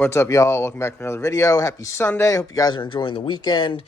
What's up, y'all? Welcome back to another video. Happy Sunday. Hope you guys are enjoying the weekend.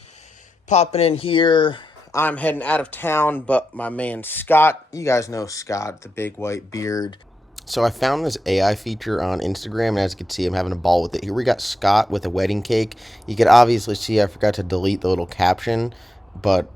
Popping in here. I'm heading out of town, but my man Scott, you guys know Scott, the big white beard. So I found this AI feature on Instagram, and as you can see, I'm having a ball with it. Here we got Scott with a wedding cake. You can obviously see I forgot to delete the little caption, but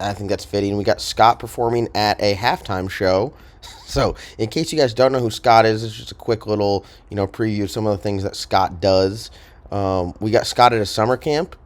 I think that's fitting. We got Scott performing at a halftime show. So, in case you guys don't know who Scott is, it's just a quick little, preview of some of the things that Scott does. We got Scott at a summer camp.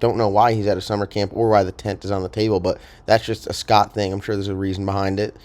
Don't know why he's at a summer camp or why the tent is on the table, but that's just a Scott thing. I'm sure there's a reason behind it.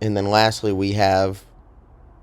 And then lastly, we have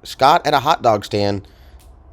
Scott at a hot dog stand.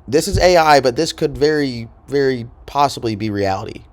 This is AI, but this could very, very possibly be reality.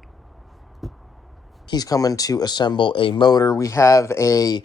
He's coming to assemble a motor. We have a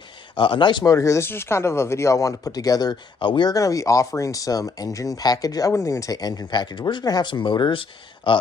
nice motor here. This is just kind of a video I wanted to put together. We are going to be offering some engine package. I wouldn't even say engine package. We're just going to have some motors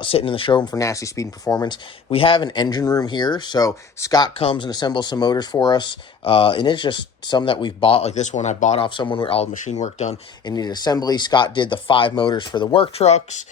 sitting in the showroom for nasty speed and performance. We have an engine room here, so Scott comes and assembles some motors for us, and it's just some that we've bought. Like this one I bought off someone with all the machine work done and needed assembly. Scott did the 5 motors for the work trucks.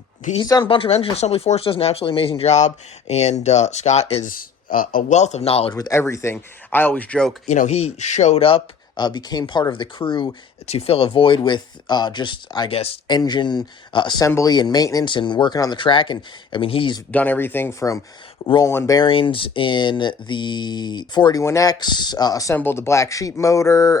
He's done a bunch of engine assembly for us, does an absolutely amazing job, and Scott is a wealth of knowledge with everything. I always joke, he showed up, became part of the crew to fill a void with just, I guess, engine assembly and maintenance and working on the track. And I mean, he's done everything from rolling bearings in the 481X, assembled the black sheep motor,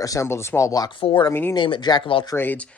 assembled a small block Ford. I mean, you name it, jack of all trades.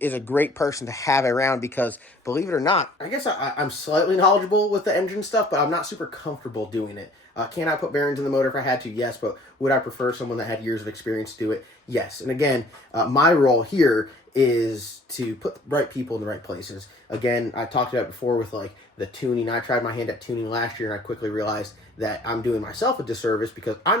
Is a great person to have around because, believe it or not, I guess I'm slightly knowledgeable with the engine stuff, but I'm not super comfortable doing it. Can I put bearings in the motor if I had to? Yes, but would I prefer someone that had years of experience to do it? Yes. And again, my role here is to put the right people in the right places. Again, I talked about it before with like the tuning. I tried my hand at tuning last year, and I quickly realized that I'm doing myself a disservice because I'm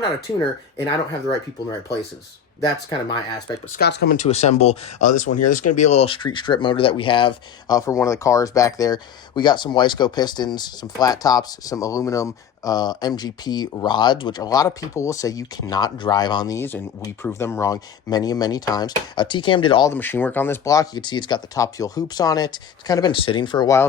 not a tuner and I don't have the right people in the right places. That's kind of my aspect. But Scott's coming to assemble this one here. This is going to be a little street strip motor that we have for one of the cars back there. We got some Wiseco pistons, some flat tops, some aluminum MGP rods, which a lot of people will say you cannot drive on these, and we prove them wrong many and many times. TCAM did all the machine work on this block. You can see it's got the top fuel hoops on it. It's kind of been sitting for a while,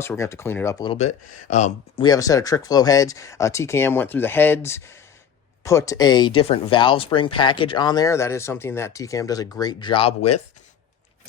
so we're going to have to clean it up a little bit. We have a set of trick flow heads. TCAM went through the heads, put a different valve spring package on there. That is something that TCAM does a great job with.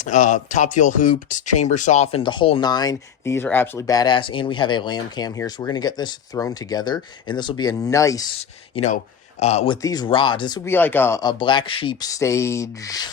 Top fuel hooped, chamber softened, the whole 9. These are absolutely badass. And we have a lamb cam here. So we're going to get this thrown together. And this will be a nice, with these rods, this would be like a black sheep stage,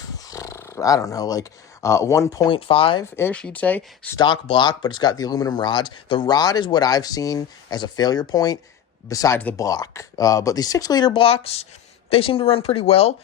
I don't know, like 1.5-ish, you'd say. Stock block, but it's got the aluminum rods. The rod is what I've seen as a failure point besides the block. But these 6-liter blocks, they seem to run pretty well.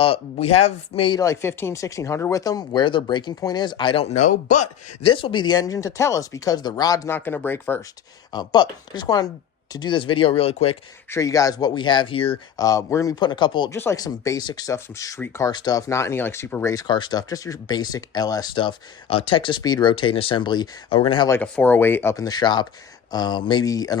We have made like 1,500-1,600 with them. Where their breaking point is, I don't know. But this will be the engine to tell us because the rod's not going to break first. But I just wanted to do this video really quick, show you guys what we have here. We're going to be putting a couple, just like some basic stuff, some street car stuff, not any like super race car stuff, just your basic LS stuff. Texas speed rotating assembly. We're going to have like a 408 up in the shop. Maybe an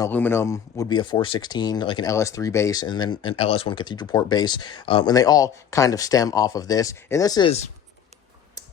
aluminum would be a 416, like an LS3 base, and then an LS1 cathedral port base. And they all kind of stem off of this. And this is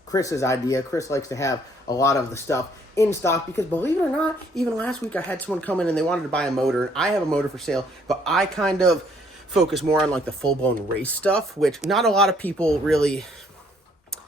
Chris's idea. Chris likes to have a lot of the stuff in stock because, believe it or not, even last week I had someone come in and they wanted to buy a motor. I have a motor for sale, but I kind of focus more on like the full-blown race stuff, which not a lot of people really,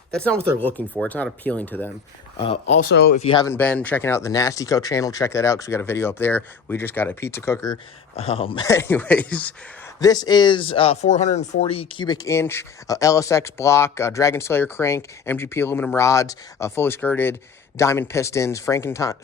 that's not what they're looking for. It's not appealing to them. Also, if you haven't been checking out the Nasty Co channel, check that out because we got a video up there. We just got a pizza cooker. Anyways, this is 440 cubic inch LSX block, Dragon Slayer crank, MGP aluminum rods, fully skirted diamond pistons, Frankenstein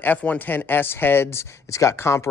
F110S heads. It's got comp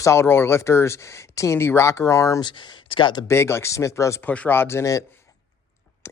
solid roller lifters, T&D rocker arms. It's got the big like Smith Bros push rods in it.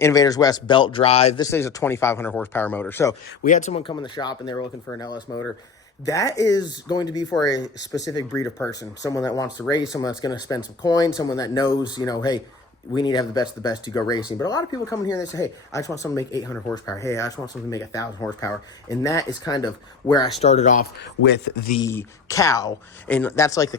Innovators West belt drive. This is a 2,500 horsepower motor. So we had someone come in the shop and they were looking for an LS motor. That is going to be for a specific breed of person. Someone that wants to race, someone that's going to spend some coins, someone that knows, hey, we need to have the best of the best to go racing. But a lot of people come in here and they say, hey, I just want something to make 800 horsepower. Hey, I just want something to make 1,000 horsepower. And that is kind of where I started off with the cow. And that's like the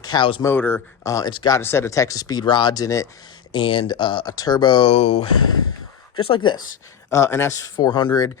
cow's motor. It's got a set of Texas speed rods in it and a turbo just like this. an S400,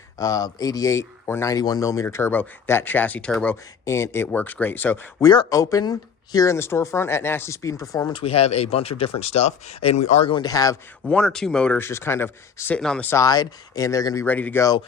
88 or 91 millimeter turbo, that chassis turbo, and it works great. So we are open here in the storefront at Nasty Speed and Performance. We have a bunch of different stuff, and we are going to have 1 or 2 motors just kind of sitting on the side, and they're going to be ready to go.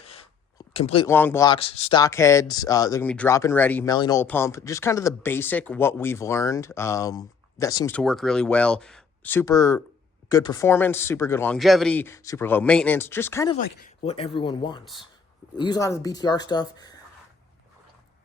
Complete long blocks, stock heads, they're going to be drop-in ready, Melling oil pump, just kind of the basic what we've learned. That seems to work really well. Super good performance, super good longevity, super low maintenance, just kind of like what everyone wants. We use a lot of the BTR stuff,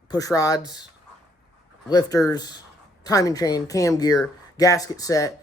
push rods, lifters, timing chain, cam gear, gasket set.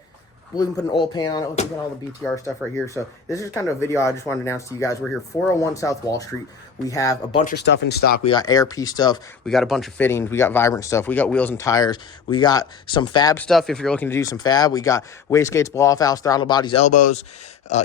We'll even put an oil pan on it. Look at all the BTR stuff right here. So this is kind of a video I just wanted to announce to you guys. We're here 401 South Wall Street. We have a bunch of stuff in stock. We got ARP stuff. We got a bunch of fittings. We got Vibrant stuff. We got wheels and tires. We got some fab stuff if you're looking to do some fab. We got wastegates, blow-off valves, throttle bodies, elbows,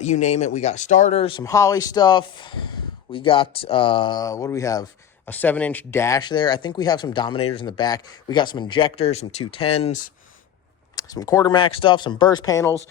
you name it. We got starters, some HOLLEY stuff. We got, what do we have? A 7-inch dash there. I think we have some Dominators in the back. We got some injectors, some 210s. Some quarter max stuff, some burst panels,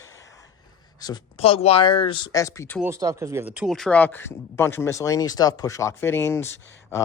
some plug wires, SP tool stuff because we have the tool truck, a bunch of miscellaneous stuff, push lock fittings.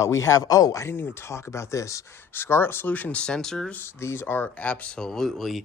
We have, oh, I didn't even talk about this. Scarlet Solution sensors. These are absolutely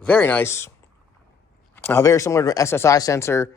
very nice. Very similar to an SSI sensor.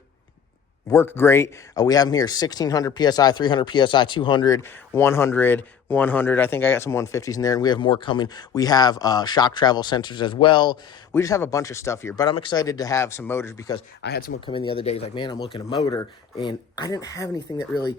Work great. We have them here, 1600 PSI, 300 PSI, 200, 100, 100. I think I got some 150s in there, and we have more coming. We have shock travel sensors as well. We just have a bunch of stuff here, but I'm excited to have some motors because I had someone come in the other day. He's like, man, I'm looking at a motor, and I didn't have anything that really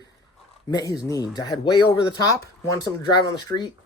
met his needs. I had way over the top, wanted something to drive on the street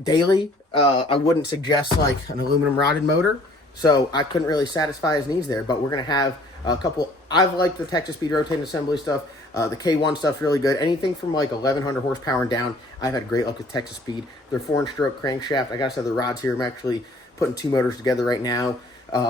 daily. I wouldn't suggest like an aluminum rotted motor, so I couldn't really satisfy his needs there, but we're going to have a couple. I've liked the Texas Speed rotating assembly stuff. The K1 stuff's really good. Anything from like 1100 horsepower and down, I've had great luck with Texas Speed. Their 4-inch stroke crankshaft. I gotta say the rods here. I'm actually putting 2 motors together right now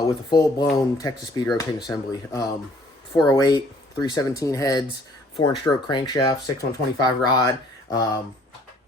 with a full-blown Texas Speed rotating assembly. 408, 317 heads, 4-inch stroke crankshaft, 6125 rod,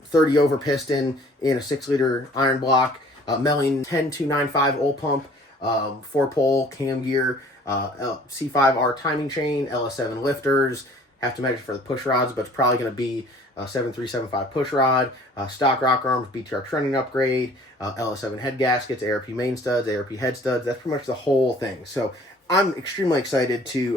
30 over piston in a 6-liter iron block, Melling 10295 oil pump, 4-pole cam gear, C5R timing chain, LS7 lifters. Have to measure for the push rods, but it's probably going to be 7375 push rod, stock rock arms, BTR trending upgrade, LS7 head gaskets, ARP main studs, ARP head studs. That's pretty much the whole thing. So I'm extremely excited to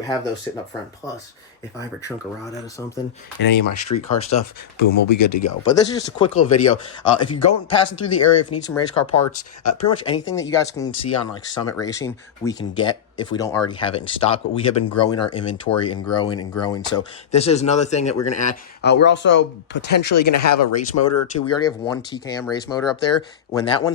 have those sitting up front. Plus, if I ever chunk a rod out of something and any of my streetcar stuff, boom, we'll be good to go. But this is just a quick little video. If you're passing through the area, if you need some race car parts, pretty much anything that you guys can see on like Summit Racing, we can get if we don't already have it in stock. But we have been growing our inventory and growing and growing. So this is another thing that we're going to add. We're also potentially going to have a race motor or two. We already have 1 TKM race motor up there. When that one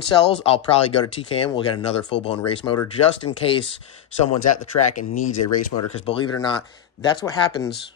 sells, I'll probably go to TKM. We'll get another full-blown race motor just in case someone's at the track and needs a race motor. Because believe it or not, that's what happens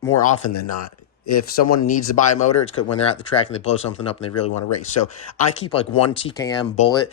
more often than not. If someone needs to buy a motor, it's when they're at the track and they blow something up and they really want to race. So I keep like 1 TKM bullet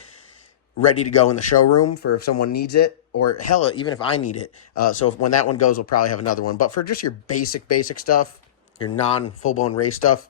ready to go in the showroom for if someone needs it, or hell, even if I need it. So when that one goes, we'll probably have another one. But for just your basic stuff, your non-full-blown race stuff,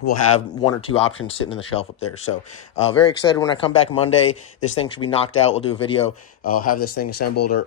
we'll have 1 or 2 options sitting in the shelf up there. So very excited when I come back Monday. This thing should be knocked out. We'll do a video. I'll have this thing assembled or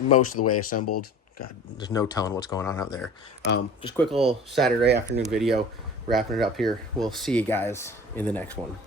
most of the way assembled. God, there's no telling what's going on out there. Just quick little Saturday afternoon video, wrapping it up here. We'll see you guys in the next one.